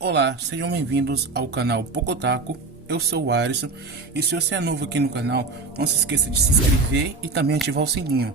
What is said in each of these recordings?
Olá, sejam bem-vindos ao canal Pocotaco. Eu sou o Alisson e se você é novo aqui no canal, não se esqueça de se inscrever e também ativar o sininho.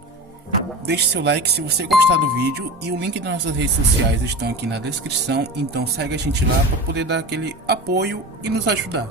Deixe seu like se você gostar do vídeo e o link das nossas redes sociais estão aqui na descrição, então segue a gente lá para poder dar aquele apoio e nos ajudar.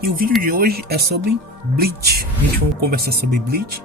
E o vídeo de hoje é sobre Bleach. A gente vai conversar sobre Bleach,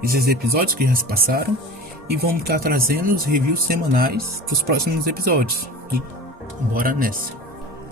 esses episódios que já se passaram, e vamos estar trazendo os reviews semanais dos próximos episódios. E bora nessa.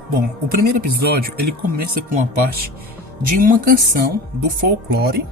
Bom, o primeiro episódio ele começa com a parte de uma canção do folclore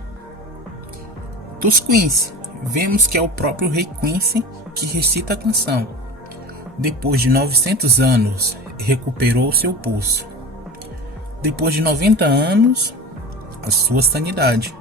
dos Queens. Vemos que é o próprio Rei Quincy que recita a canção. Depois de 900 anos, recuperou seu pulso. Depois de 90 anos, a sua sanidade.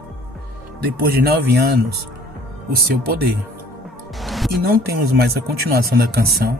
Depois de 9 anos, o seu poder. E não temos mais a continuação da canção,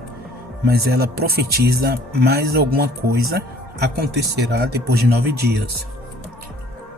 mas ela profetiza mais alguma coisa acontecerá depois de 9 dias.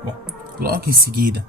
Bom, logo em seguida,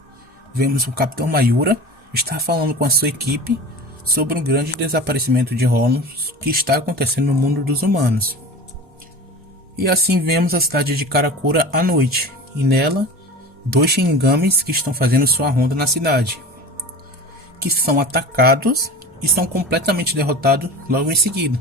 vemos o Capitão Mayura estar falando com a sua equipe sobre um grande desaparecimento de Holons que está acontecendo no mundo dos humanos. E assim vemos a cidade de Karakura à noite, e nela, 2 Shinigamis que estão fazendo sua ronda na cidade, que são atacados e são completamente derrotados logo em seguida,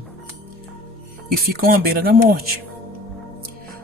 e ficam à beira da morte.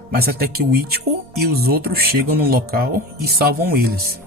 Mas até que o Ichigo e os outros chegam no local e salvam eles.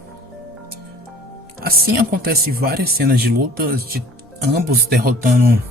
Assim acontece várias cenas de lutas de ambos derrotando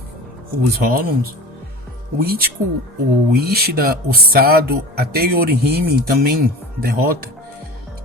os Holons. O Ichigo, o Ishida, o Sado, até o Yorihime também derrota,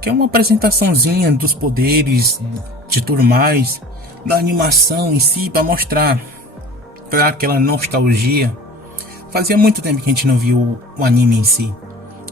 que é uma apresentaçãozinha dos poderes, de tudo mais, da animação em si, para mostrar pra aquela nostalgia. Fazia muito tempo que a gente não viu o anime em si,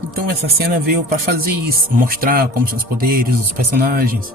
então essa cena veio para fazer isso, mostrar como são os poderes dos personagens,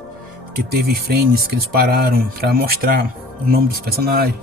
que teve frames que eles pararam para mostrar o nome dos personagens.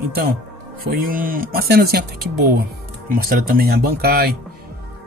Então foi uma cenazinha até que boa. Mostrar também a Bankai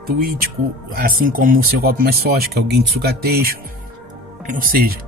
do Ichigo, assim como o seu golpe mais forte, que é o Gentsuga Teisho. Ou seja,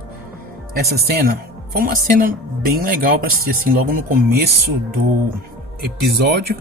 essa cena foi uma cena bem legal para assistir assim logo no começo do episódio,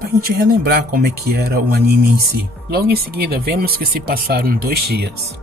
pra gente relembrar como é que era o anime em si. Logo em seguida vemos que se passaram 2 dias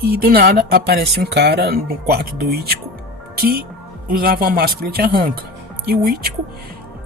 e do nada aparece um cara no quarto do Ichigo que usava uma máscara de arranca, e o Ichigo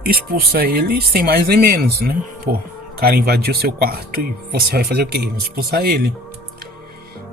expulsa ele sem mais nem menos, né? Pô, o cara invadiu seu quarto e você vai fazer o quê? Vai expulsar ele.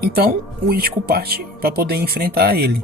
Então o Ichigo parte para poder enfrentar ele.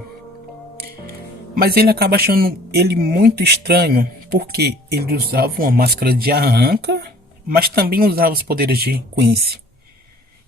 Mas ele acaba achando ele muito estranho, porque ele usava uma máscara de arranca, mas também usava os poderes de Quincy.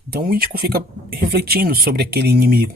Então o Ichigo fica refletindo sobre aquele inimigo.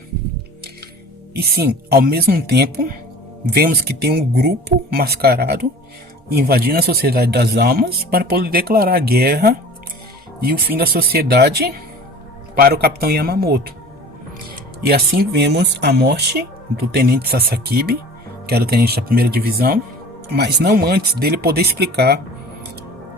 E sim, ao mesmo tempo, vemos que tem um grupo mascarado invadindo a Sociedade das Almas para poder declarar guerra e o fim da sociedade para o Capitão Yamamoto. E assim vemos a morte do Tenente Sasakibe, que era o tenente da primeira divisão, mas não antes dele poder explicar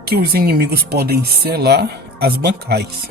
que os inimigos podem selar as bancais.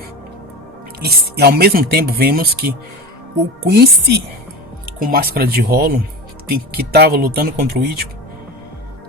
E ao mesmo tempo vemos que o Quincy com máscara de Holon, que estava lutando contra o Ichigo,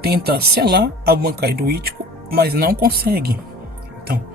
tenta selar a bancai do Ichigo, mas não consegue. Então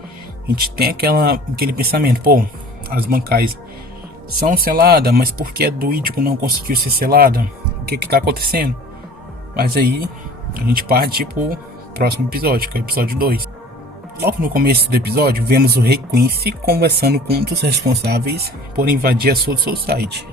a gente tem aquele pensamento, pô, as bancais são seladas, mas por que a do Ichigo não conseguiu ser selada? O que está acontecendo? Mas aí a gente parte pro próximo episódio, que é o episódio 2. Logo no começo do episódio, vemos o Rei Quincy conversando com um dos responsáveis por invadir a Soul Society.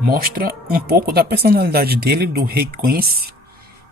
Mostra um pouco da personalidade dele, do Rei Quincy,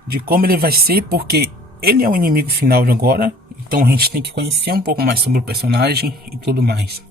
de como ele vai ser, porque ele é o inimigo final de agora, então a gente tem que conhecer um pouco mais sobre o personagem e tudo mais.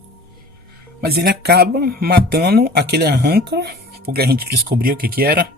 Mas ele acaba matando aquele arranca, porque a gente descobriu o que era.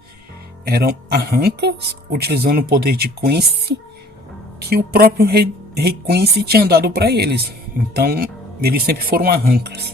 Eram arrancas utilizando o poder de Quincy que o próprio Rei Quincy tinha dado para eles. Então eles sempre foram arrancas.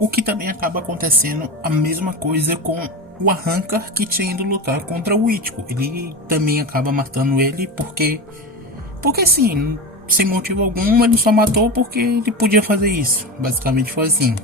O que também acaba acontecendo a mesma coisa com o arranca que tinha ido lutar contra o Ichigo. Ele também acaba matando ele porque sim, sem motivo algum. Ele só matou porque ele podia fazer isso. Basicamente foi assim.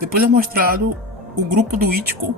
Depois é mostrado o grupo do Ichigo,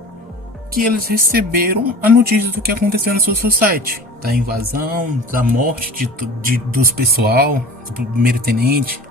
que eles receberam a notícia do que aconteceu na sua society. da invasão, da morte dos pessoal, do primeiro tenente.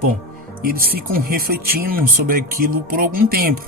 Bom, eles ficam refletindo sobre aquilo por algum tempo.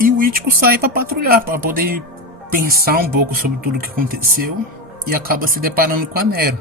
E o Ichigo sai para patrulhar, para poder pensar um pouco sobre tudo o que aconteceu, e acaba se deparando com a Nero,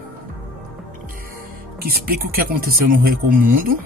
que explica o que aconteceu no Recomundo.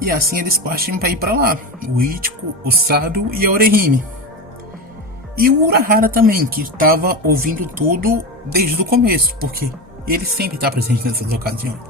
E assim eles partem para ir para lá, o Ichigo, o Sado e a Orihime. E o Urahara também, que estava ouvindo tudo desde o começo, porque ele sempre está presente nessas ocasiões.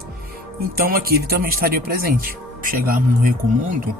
Então aqui ele também estaria presente. Chegarmos no Recomundo,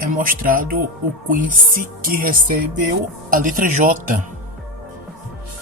é mostrado o Quincy que recebeu a letra J.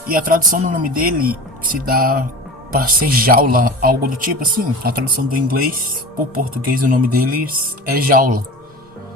E a tradução do nome dele se dá para ser jaula, algo do tipo assim. A tradução do inglês para o português, o nome deles é jaula.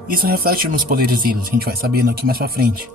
Isso reflete nos poderes deles, a gente vai sabendo aqui mais para frente.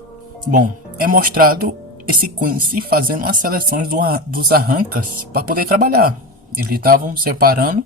Bom, é mostrado esse Quincy fazendo as seleções dos arrancas para poder trabalhar. Eles estavam separando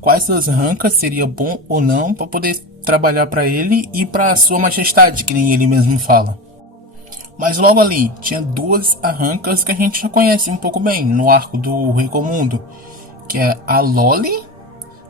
quais das arrancas seria bom ou não para poder trabalhar para ele e para sua majestade, que nem ele mesmo fala. Mas logo ali tinha duas arrancas que a gente já conhece um pouco bem no arco do Recomundo, que é a Loli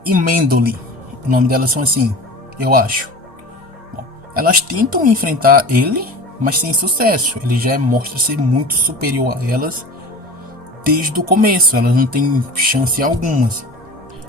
e Mendoli. O nome delas são assim, eu acho. Bom, elas tentam enfrentar ele, mas sem sucesso. Ele já mostra ser muito superior a elas desde o começo. Elas não têm chance algumas.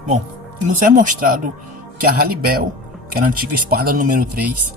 Bom, nos é mostrado que a Haribel, que era a antiga espada número 3,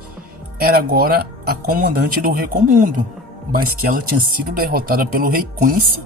era agora a comandante do Recomundo, mas que ela tinha sido derrotada pelo Rei Quincy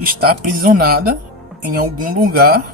e está aprisionada em algum lugar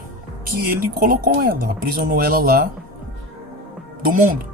que ele colocou ela, aprisionou ela lá do mundo.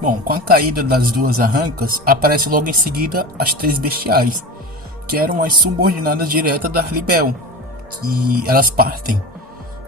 Bom, com a caída das duas arrancas, aparece logo em seguida as três bestiais, que eram as subordinadas diretas da Haribel, que elas partem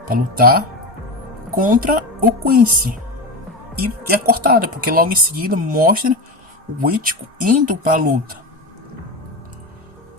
para lutar contra o Quincy. E é cortada, porque logo em seguida mostra o Ichigo indo para a luta.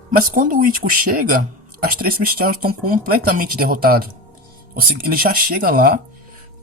Mas quando o Ichigo chega, as três bestiais estão completamente derrotadas. Ou seja, ele já chega lá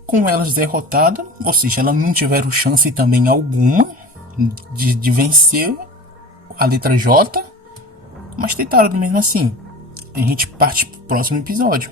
com elas derrotadas, ou seja, elas não tiveram chance também alguma de vencer a letra J, mas tentaram mesmo assim. A gente parte para o próximo episódio.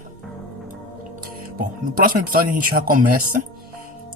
Bom, no próximo episódio a gente já começa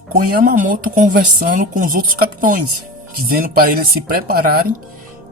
com Yamamoto conversando com os outros capitães, dizendo para eles se prepararem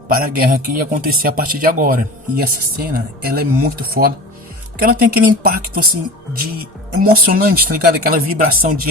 para a guerra que ia acontecer a partir de agora. E essa cena, ela é muito foda, porque ela tem aquele impacto assim de emocionante, tá ligado? Aquela vibração de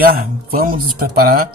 vamos nos preparar,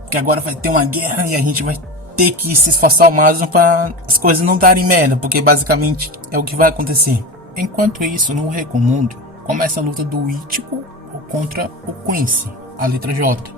porque agora vai ter uma guerra e a gente vai ter que se esforçar ao máximo para as coisas não darem merda, porque basicamente é o que vai acontecer. Enquanto isso, no Recomundo, começa a luta do Ichigo contra o Quincy, a letra J.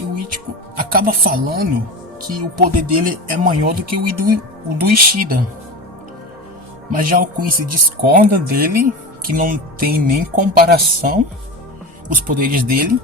E o Ichigo acaba falando que o poder dele é maior do que o do Ishida. Mas já o Quincy discorda dele, que não tem nem comparação os poderes dele,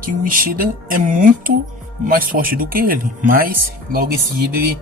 que o Ishida é muito mais forte do que ele. Mas logo em seguida ele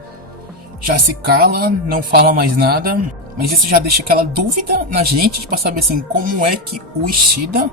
já se cala, não fala mais nada. Mas isso já deixa aquela dúvida na gente para saber assim, como é que o Ishida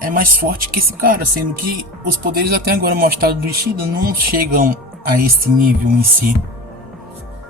é mais forte que esse cara, sendo que os poderes até agora mostrados do Ishida não chegam a esse nível em si.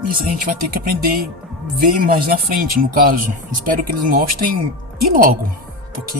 Isso a gente vai ter que aprender a ver mais na frente, no caso. Espero que eles mostrem e logo, porque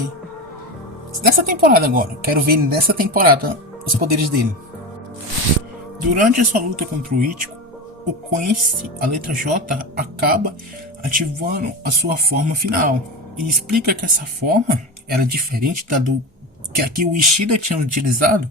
nessa temporada agora, quero ver nessa temporada os poderes dele. Durante essa luta contra o Ichigo, o Quincy, a letra J, acaba ativando a sua forma final e explica que essa forma era diferente da do que aqui o Ishida tinha utilizado,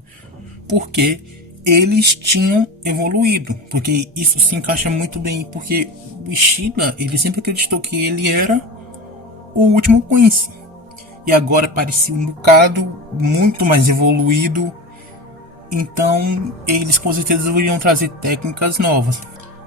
porque eles tinham evoluído, porque isso se encaixa muito bem, porque o Ishida, ele sempre acreditou que ele era o último Quincy, e agora parecia um bocado muito mais evoluído, então eles com certeza iriam trazer técnicas novas.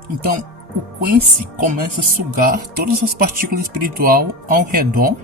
Então o Quincy começa a sugar todas as partículas espiritual ao redor,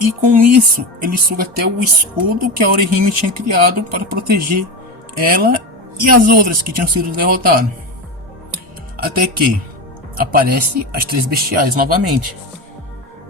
e com isso ele suga até o escudo que a Orihime tinha criado para proteger ela e as outras que tinham sido derrotadas. Até que aparece as três bestiais novamente,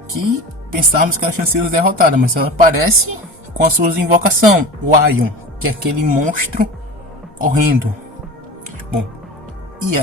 que pensávamos que elas tinham sido derrotadas, mas ela aparece com as suas invocações, o Aion, que é aquele monstro horrendo. Bom, e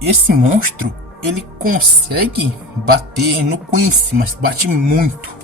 esse monstro ele consegue bater no Quincy, mas bate muito.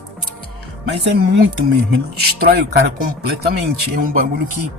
Mas é muito mesmo, ele destrói o cara completamente. É um bagulho que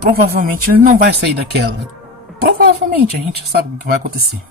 provavelmente ele não vai sair daquela. Provavelmente, a gente já sabe o que vai acontecer.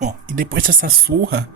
Ó, e depois dessa surra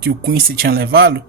que o Quincy tinha levado,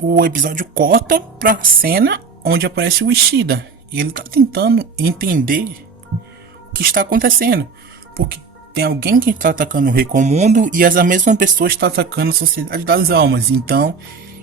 o episódio corta pra cena onde aparece o Ishida. E ele tá tentando entender o que está acontecendo. Porque tem alguém que está atacando o Recomundo e essa mesma pessoa está atacando a Sociedade das Almas. Então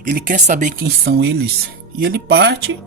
ele quer saber quem são eles. E ele parte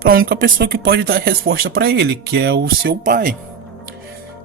para a única pessoa que pode dar resposta para ele, que é o seu pai.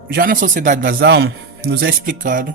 Já na Sociedade das Almas, nos é explicado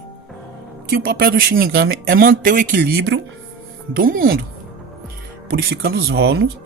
que o papel do Shinigami é manter o equilíbrio do mundo, purificando os Hollows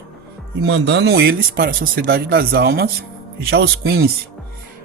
e mandando eles para a Sociedade das Almas. Já os Quincy,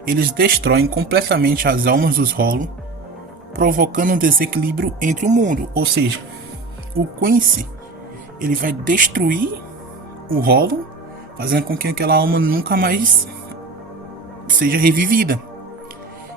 eles destroem completamente as almas dos Hollow, provocando um desequilíbrio entre o mundo. Ou seja, o Quincy, ele vai destruir o Hollow, fazendo com que aquela alma nunca mais seja revivida.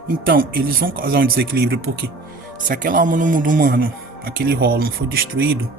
Então, eles vão causar um desequilíbrio, porque se aquela alma no mundo humano, aquele Hollow, for destruído,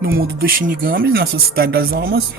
no mundo dos Shinigamis, na Sociedade das Almas,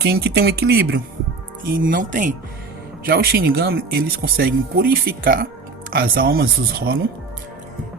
quem que tem um equilíbrio? E não tem. Já os Shinigami, eles conseguem purificar as almas dos Hollow,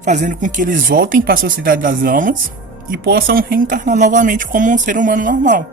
fazendo com que eles voltem para a Sociedade das Almas e possam reencarnar novamente como um ser humano normal.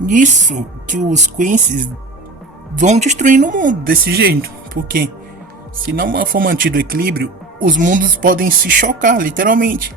Nisso que os Quincy vão destruindo o mundo desse jeito, porque se não for mantido o equilíbrio, os mundos podem se chocar, literalmente.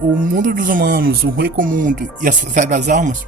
O mundo dos humanos, o Recomundo e a Sociedade das Almas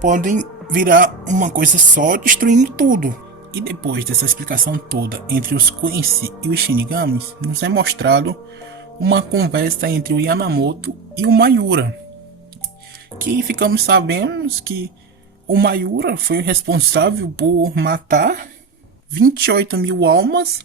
podem virar uma coisa só, destruindo tudo. E depois dessa explicação toda entre os Quincy e os Shinigamis, nos é mostrado uma conversa entre o Yamamoto e o Mayura, que ficamos sabendo que o Mayura foi o responsável por matar 28 mil almas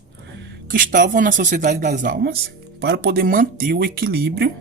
que estavam na Sociedade das Almas para poder manter o equilíbrio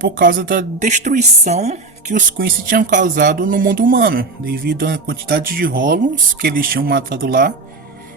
por causa da destruição que os Quincy tinham causado no mundo humano, devido à quantidade de Hollows que eles tinham matado lá.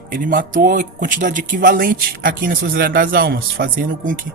Ele matou a quantidade equivalente aqui na Sociedade das Almas, fazendo com que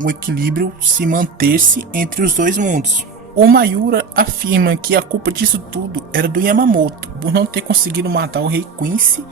o equilíbrio se mantesse entre os dois mundos. O Mayura afirma que a culpa disso tudo era do Yamamoto, por não ter conseguido matar o Rei Quincy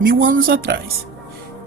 1000 anos atrás.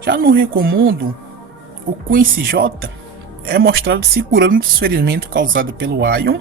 Já no Recomundo, o Quincy J é mostrado se curando dos ferimentos causados pelo Aion,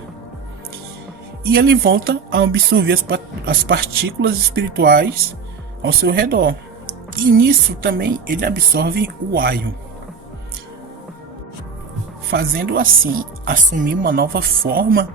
e ele volta a absorver as partículas espirituais ao seu redor. E nisso também ele absorve o Aion, fazendo assim assumir uma nova forma,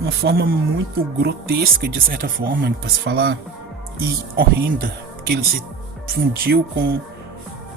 uma forma muito grotesca de certa forma, para se falar, e horrenda, porque ele se fundiu com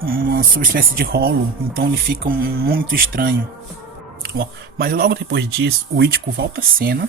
uma subespécie de Hollow, então ele fica muito estranho. Bom, mas logo depois disso, o Ichigo volta à cena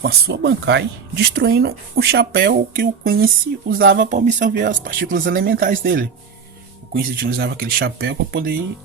com a sua Bankai, destruindo o chapéu que o Quincy usava para absorver as partículas elementais dele. O Quincy utilizava aquele chapéu para poder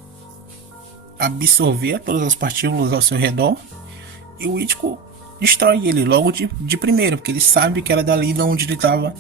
absorver todas as partículas ao seu redor, e o Ichigo destrói ele logo de primeiro, porque ele sabe que era dali de onde ele estava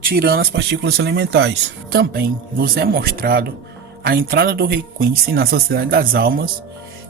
tirando as partículas elementais. Também nos é mostrado a entrada do Rei Quincy na Sociedade das Almas,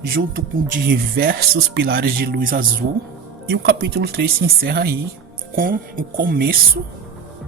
junto com diversos pilares de luz azul. E o capítulo 3 se encerra aí com o começo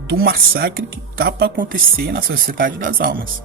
do massacre que tá para acontecer na Sociedade das Almas.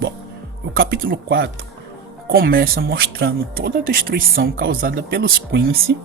Bom, o capítulo 4 começa mostrando toda a destruição causada pelos Quincy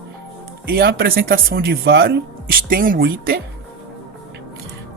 e a apresentação de vários Stenritter,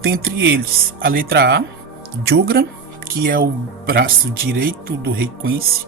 dentre eles a letra A, Jugram, que é o braço direito do Rei Quincy,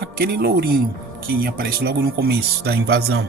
aquele lourinho que aparece logo no começo da invasão.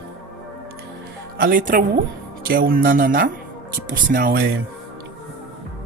A letra U, que é o Nananá, que por sinal é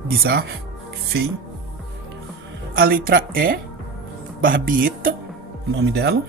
bizarro, feio. A letra E, Barbieta, o nome dela,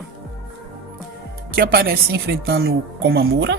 que aparece enfrentando o Komamura.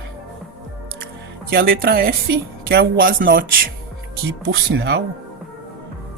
E a letra F, que é o Asnot, que por sinal,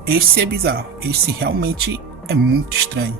esse é bizarro, esse realmente é muito estranho.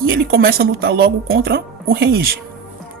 E ele começa a lutar logo contra o Renji.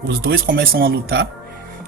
Os dois começam a lutar.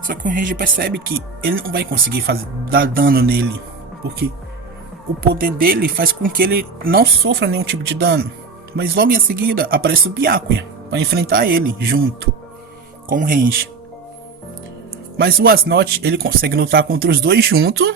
Só que o Renji percebe que ele não vai conseguir dar dano nele, porque o poder dele faz com que ele não sofra nenhum tipo de dano. Mas logo em seguida aparece o Byakuya para enfrentar ele junto com o Renji. Mas o Asnot ele consegue lutar contra os dois juntos,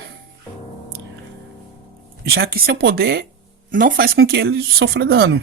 já que seu poder não faz com que ele sofra dano.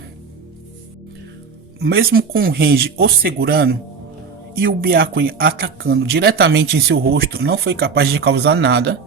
Mesmo com o Renji o segurando e o Byakuya atacando diretamente em seu rosto, não foi capaz de causar nada.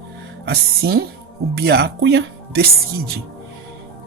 Assim, o Byakuya decide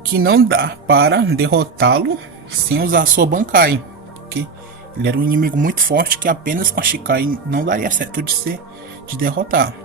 que não dá para derrotá-lo sem usar sua Bankai, porque ele era um inimigo muito forte que apenas com a Shikai não daria certo de derrotar.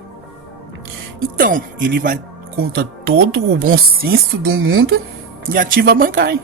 Então, ele vai contra todo o bom senso do mundo e ativa a Bankai.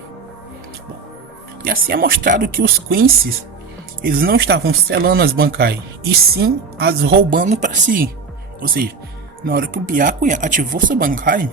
E assim é mostrado que os Quincy's, eles não estavam selando as Bankai, e sim as roubando para si. Ou seja, na hora que o Byakuya ativou sua Bankai,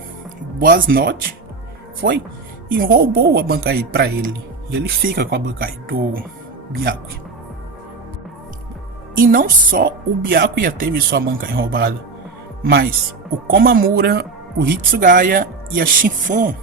o Asnot foi e roubou a Bankai para ele. E ele fica com a Bankai do Byakuya. E não só o Byakuya teve sua Bankai roubada, mas o Komamura, o Hitsugaya e a Shinfoin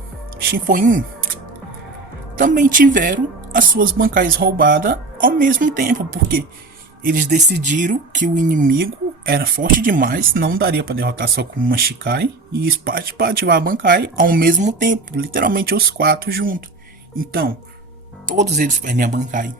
também tiveram as suas Bankais roubadas ao mesmo tempo, porque eles decidiram que o inimigo era forte demais, não daria para derrotar só com uma Shikai, e eles partem para ativar a Bankai ao mesmo tempo, literalmente os 4 juntos. Então, todos eles perdem a Bankai.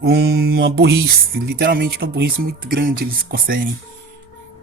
Uma burrice, literalmente uma burrice muito grande, eles conseguem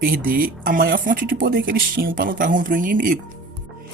perder a maior fonte de poder que eles tinham para lutar contra o inimigo.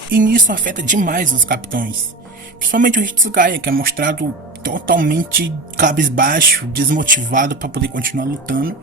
E nisso afeta demais os capitães, principalmente o Hitsugaya, que é mostrado totalmente cabisbaixo, desmotivado para poder continuar lutando,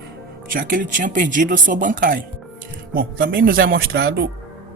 já que ele tinha perdido a sua Bankai. Bom, também nos é mostrado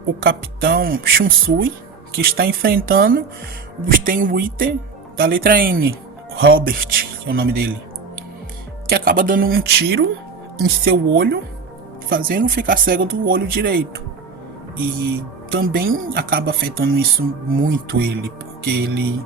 o capitão Shunsui, que está enfrentando o Stenritter da letra N, Robert, que é o nome dele, que acaba dando um tiro em seu olho, fazendo ficar cego do olho direito. E também acaba afetando isso muito ele, porque ele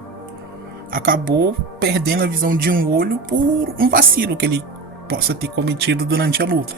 acabou perdendo a visão de um olho por um vacilo que ele possa ter cometido durante a luta.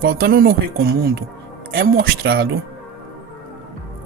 Voltando no Recomundo, é mostrado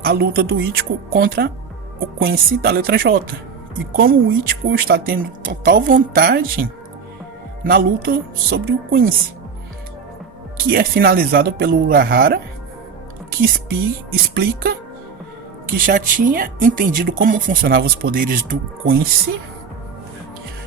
a luta do Ichigo contra o Quincy da letra J, e como o Ichigo está tendo total vantagem na luta sobre o Quincy, que é finalizado pelo Urahara, que explica que já tinha entendido como funcionavam os poderes do Quincy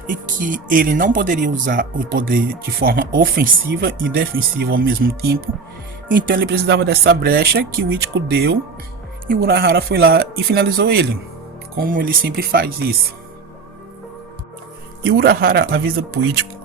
e que ele não poderia usar o poder de forma ofensiva e defensiva ao mesmo tempo. Então ele precisava dessa brecha que o Ichigo deu, e o Urahara foi lá e finalizou ele, como ele sempre faz isso. E o Urahara avisa pro Ichigo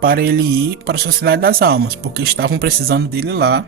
para ele ir para a Sociedade das Almas, porque estavam precisando dele lá,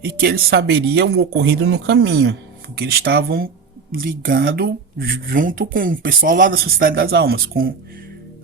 e que ele saberia o ocorrido no caminho, porque eles estavam ligados junto com o pessoal lá da Sociedade das Almas, com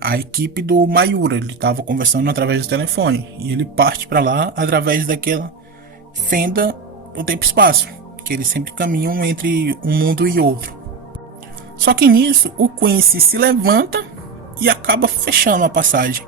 a equipe do Mayura. Ele estava conversando através do telefone, e ele parte para lá através daquela fenda do tempo e espaço, que eles sempre caminham entre um mundo e outro. Só que nisso o Quincy se levanta e acaba fechando a passagem,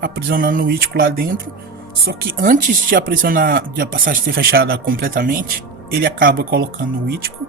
aprisionando o Ichigo lá dentro. Só que antes de a passagem ser fechada completamente, ele acaba colocando o Ichigo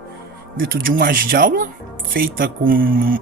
dentro de uma jaula feita com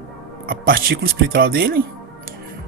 a partícula espiritual dele,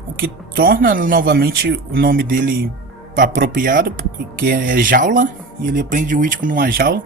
o que torna novamente o nome dele apropriado, porque é jaula, e ele prende o Ichigo numa jaula.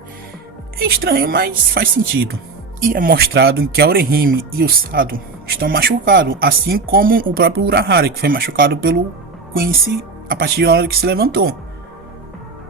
É estranho, mas faz sentido. E é mostrado que a Orihime e o Sado estão machucados, assim como o próprio Urahara, que foi machucado pelo Quincy a partir da hora que se levantou.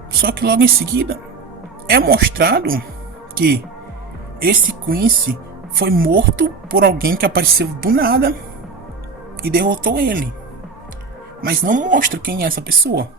Só que logo em seguida é mostrado que esse Quincy foi morto por alguém que apareceu do nada e derrotou ele, mas não mostra quem é essa pessoa.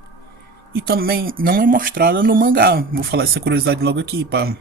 E também não é mostrada no mangá. Vou falar essa curiosidade logo aqui para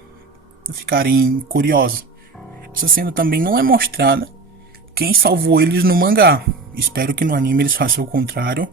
ficarem curiosos. Essa cena também não é mostrada quem salvou eles no mangá. Espero que no anime eles façam o contrário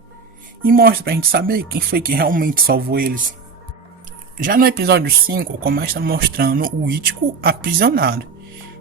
e mostre pra gente saber quem foi que realmente salvou eles. Já no episódio 5 começa mostrando o Ichigo aprisionado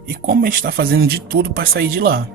e como ele está fazendo de tudo para sair de lá,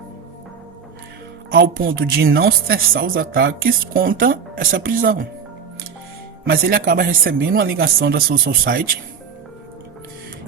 ao ponto de não cessar os ataques contra essa prisão. Mas ele acaba recebendo uma ligação da Soul Society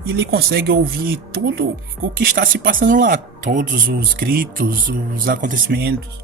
E ele consegue ouvir tudo o que está se passando lá. Todos os gritos, os acontecimentos,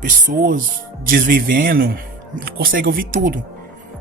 pessoas desvivendo. Ele consegue ouvir tudo.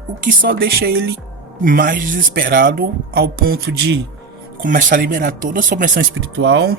O que só deixa ele mais desesperado ao ponto de começar a liberar toda a sua pressão espiritual.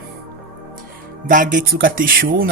Dar a Getsuga Show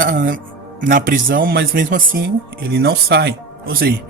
na prisão, mas mesmo assim ele não sai. Ou seja,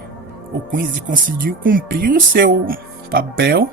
o Quincy conseguiu cumprir o seu papel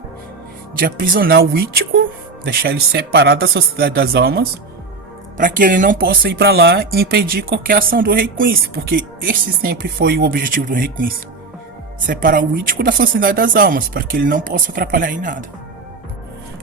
de aprisionar o Ichigo, deixar ele separado da Sociedade das Almas, para que ele não possa ir para lá e impedir qualquer ação do Rei Quincy, porque esse sempre foi o objetivo do Rei Quincy: separar o Ichigo da Sociedade das Almas, para que ele não possa atrapalhar em nada.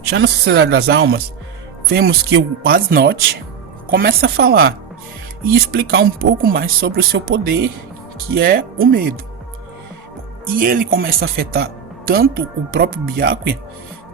Já na Sociedade das Almas, vemos que o Asnot começa a falar e explicar um pouco mais sobre o seu poder, que é o medo. E ele começa a afetar tanto o próprio Byakuya,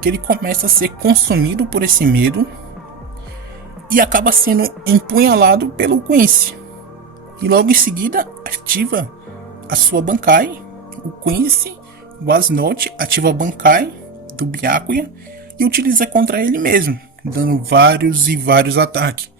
que ele começa a ser consumido por esse medo e acaba sendo empunhalado pelo Quincy. E logo em seguida ativa a sua Bankai. O Quincy, o Asnot, ativa a Bankai do Byakuya e utiliza contra ele mesmo, dando vários e vários ataques,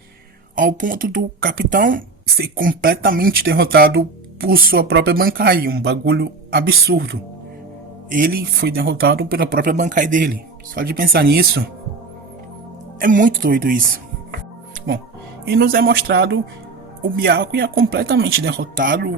ao ponto do capitão ser completamente derrotado por sua própria Bankai. Um bagulho absurdo. Ele foi derrotado pela própria Bankai dele. Só de pensar nisso, é muito doido isso. Bom, e nos é mostrado o Byakuya completamente derrotado,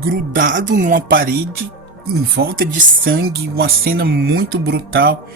grudado numa parede, em volta de sangue, uma cena muito brutal.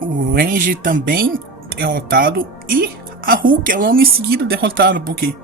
O Renji também derrotado e a Rukia logo em seguida derrotado, porque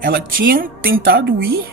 ela tinha tentado ir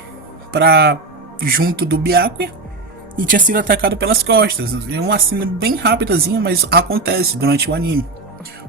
para junto do Byakuya e tinha sido atacado pelas costas. É uma cena bem rapidazinha, mas acontece durante o anime.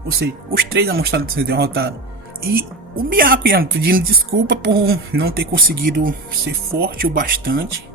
Ou seja, os três é mostrado ser derrotados. E o Byakuya pedindo desculpa por não ter conseguido ser forte o bastante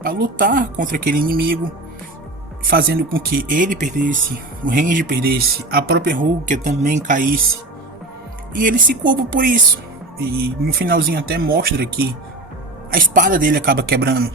para lutar contra aquele inimigo, fazendo com que ele perdesse, o Renji perdesse, a própria Rukia também caísse. E ele se culpa por isso. E no finalzinho até mostra que a espada dele acaba quebrando.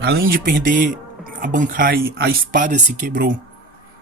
Além de perder a Bankai, a espada se quebrou.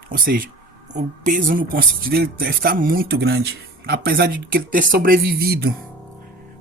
Ou seja, o peso no consciente dele deve estar muito grande. Apesar de ele ter sobrevivido.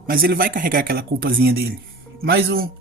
Mas ele vai carregar aquela culpazinha dele. Mas o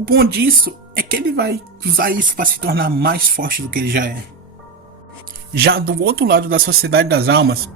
bom disso é que ele vai usar isso para se tornar mais forte do que ele já é. Já do outro lado da Sociedade das Almas,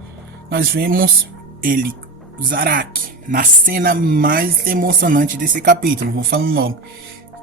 nós vemos ele, Zaraki, na cena mais emocionante desse capítulo, vou falando logo,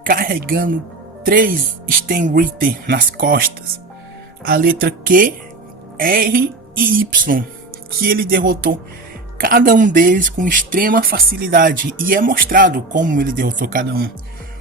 carregando 3 Stenritter nas costas, a letra Q, R e Y, que ele derrotou cada um deles com extrema facilidade, e é mostrado como ele derrotou cada um.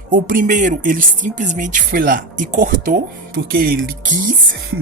O primeiro, ele simplesmente foi lá e cortou, porque ele quis.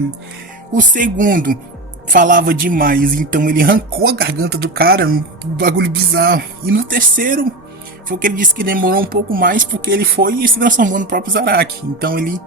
O segundo falava demais, então ele arrancou a garganta do cara, um bagulho bizarro. E no terceiro, foi o que ele disse que demorou um pouco mais, porque ele foi se transformou no próprio Zaraki. Então ele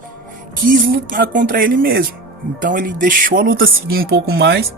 quis lutar contra ele mesmo. Então ele deixou a luta seguir um pouco mais,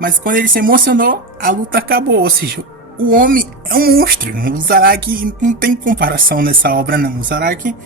mas quando ele se emocionou, a luta acabou. Ou seja, o homem é um monstro. O Zaraki não tem comparação nessa obra não. O Zaraki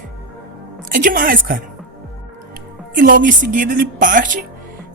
é demais, cara. E logo em seguida ele parte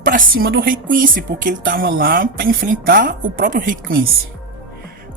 pra cima do Rei Quincy, porque ele tava lá para enfrentar o próprio Rei Quincy.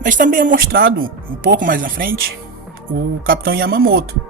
Mas também é mostrado um pouco mais à frente o Capitão Yamamoto,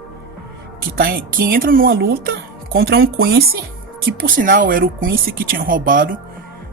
que entra numa luta contra um Quincy, que por sinal era o Quincy que tinha roubado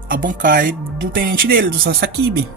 a Bankai do tenente dele, do Sasakibe,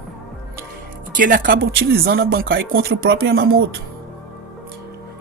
que ele acaba utilizando a Bankai contra o próprio Yamamoto.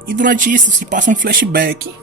E durante isso se passa um flashback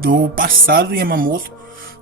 do passado do Yamamoto,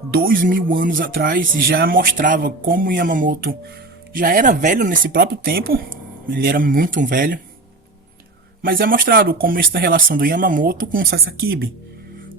2000 anos atrás, e já mostrava como o Yamamoto já era velho nesse próprio tempo. Ele era muito velho. Mas é mostrado o começo da relação do Yamamoto com o Sasakibe,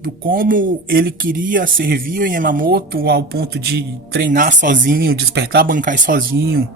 do como ele queria servir o Yamamoto ao ponto de treinar sozinho, despertar a Bankai sozinho,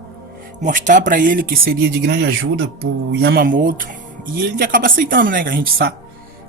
mostrar para ele que seria de grande ajuda pro Yamamoto, e ele acaba aceitando, né, que a gente sabe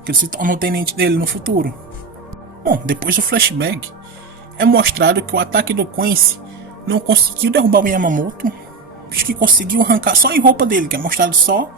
que ele se torna o tenente dele no futuro. Bom, depois do flashback é mostrado que o ataque do Quincy não conseguiu derrubar o Yamamoto. Acho que conseguiu arrancar só em roupa dele, que é mostrado só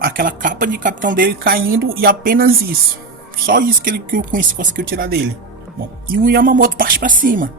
aquela capa de capitão dele caindo, e apenas isso. Só isso que o Quincy conseguiu tirar dele. Bom, e o Yamamoto parte pra cima.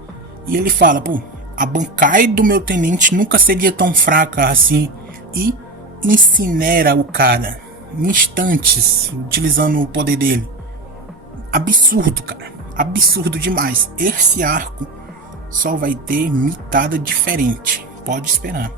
E ele fala, pô, A Bankai do meu tenente nunca seria tão fraca assim. E incinera o cara em instantes, utilizando o poder dele. Absurdo, cara. Absurdo demais. Esse arco só vai ter mitada diferente. Pode esperar.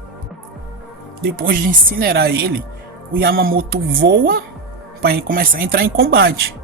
Depois de incinerar ele, o Yamamoto voa para começar a entrar em combate.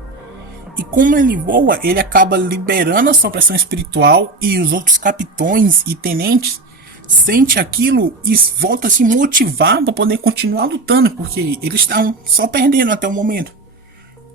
E como ele voa, ele acaba liberando a sua pressão espiritual e os outros capitões e tenentes sente aquilo e volta a se motivar para poder continuar lutando, porque eles estavam só perdendo até o momento.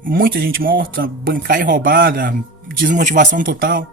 Muita gente morta, Bankai roubada, desmotivação total.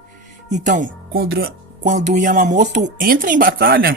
Então, quando o Yamamoto entra em batalha,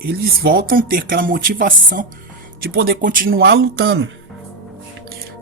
eles voltam a ter aquela motivação de poder continuar lutando.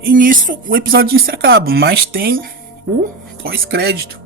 E nisso o episódio se acaba, mas tem o pós-crédito,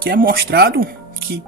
que é mostrado que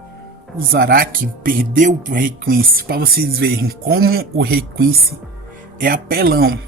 o Zaraki perdeu pro Rei Quincy, para vocês verem como o Rei Quincy é apelão.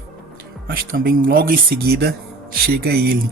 Mas também logo em seguida chega ele,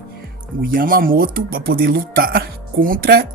o Yamamoto, para poder lutar contra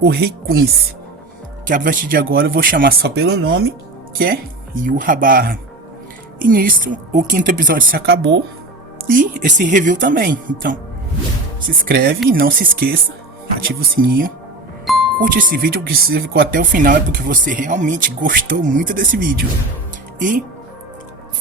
o Rei Quincy, que a partir de agora eu vou chamar só pelo nome, que é Yhwach. E nisso o quinto episódio se acabou e esse review também. Então se inscreve, não se esqueça, ativa o sininho, curte esse vídeo, que se você ficou até o final é porque você realmente gostou muito desse vídeo. E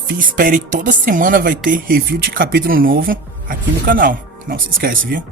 espere, toda semana vai ter review de capítulo novo aqui no canal, não se esquece, viu?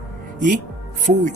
E fui!